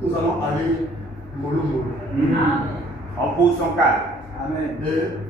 Nous allons aller mollo mollo. On pousse, on cale. Amen.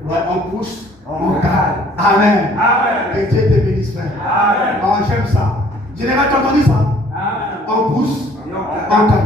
Ouais, on pousse, on cale. Amen. Amen. Que Dieu te bénisse, frère. Amen. Oh, j'aime ça. Général, tu as entendu ça? Amen. On pousse, on cale.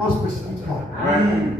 On se précipite pas.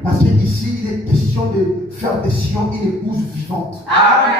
Parce qu'ici, il est question de faire de Sion une épouse vivante. Amen.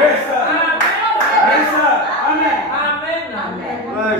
Yes, sir. Yes, sir. Amen.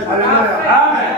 Alléluia. Amen.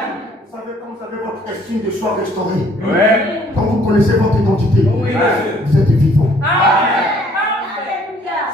Vous savez, quand vous avez votre estime de soi restaurée, Ouais. quand vous connaissez votre identité, Oui, monsieur. vous êtes vivant. Amen.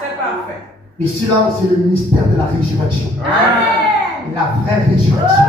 C'est parfait. Ici, là, c'est le ministère de la résurrection. Amen. La vraie résurrection.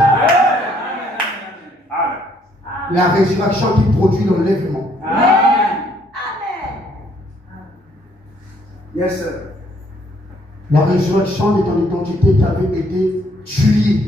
Amen. La résurrection qui produit l'enlèvement. Amen. Yes, sir. La résurrection de ton identité qui avait été tuée.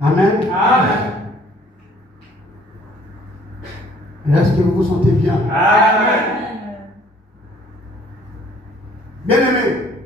Amen. Amen. Est-ce que vous vous sentez bien? Amen. Bien aimé,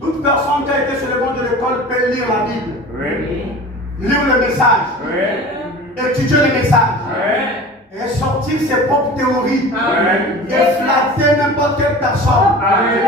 toute personne qui a été sur le banc de l'école peut lire la Bible, Oui. lire le message, Oui. étudier le message, Oui. et sortir ses propres théories, Amen. et flatter n'importe quelle personne Amen.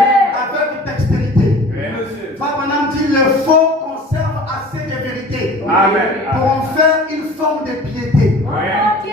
avec dextérité. Oui, monsieur. Frère Branham dit le faux conserve assez de vérité Amen. pour en faire une forme de piété. Oui.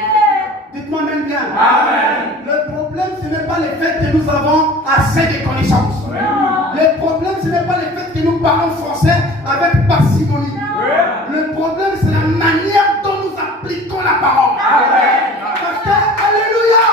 Dites-moi même bien. Amen. Le problème, ce n'est pas le fait que nous avons assez de connaissances. Oui. Le problème, ce n'est pas le fait que nous parlons français avec parcimonie. Oui. Le problème, c'est la manière dont nous appliquons la parole. Amen. Parce que, alléluia,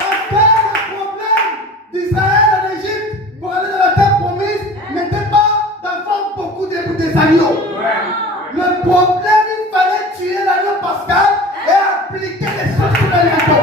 parce que le problème d'Israël en Égypte pour aller dans la terre promise n'était pas d'avoir beaucoup des agneaux. Le problème, il fallait tuer l'agneau pascal et appliquer les choses sur l'agneau.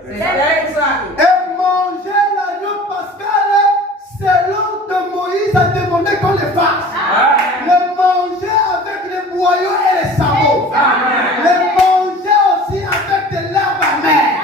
Et manger l'agneau pascal selon que Moïse a demandé qu'on le fasse. Le manger avec les boyaux et les sabots. Le manger aussi avec de l'herbe amère.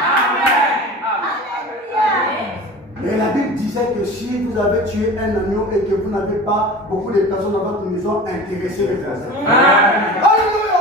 Et la Bible disait que si vous avez tué un agneau et que vous n'avez pas beaucoup de personnes dans votre maison, intéressez les Français. Alléluia!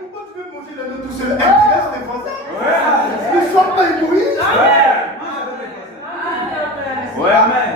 Pourquoi tu veux manger l'agneau tout seul? Intéresse les Français? Ils ne sont pas égoïstes. Oui, amen.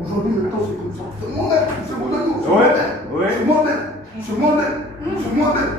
Aujourd'hui, maintenant, c'est comme ça. C'est moi-même, c'est mon agneau, c'est Oui. moi-même, Oui. c'est moi-même, c'est moi-même, c'est moi-même.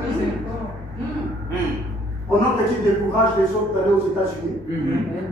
Pendant que tu décourages les autres d'aller aux États-Unis,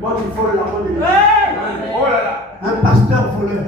toi tu voles l'argent de l'Église. Oh là là. Un pasteur voleur.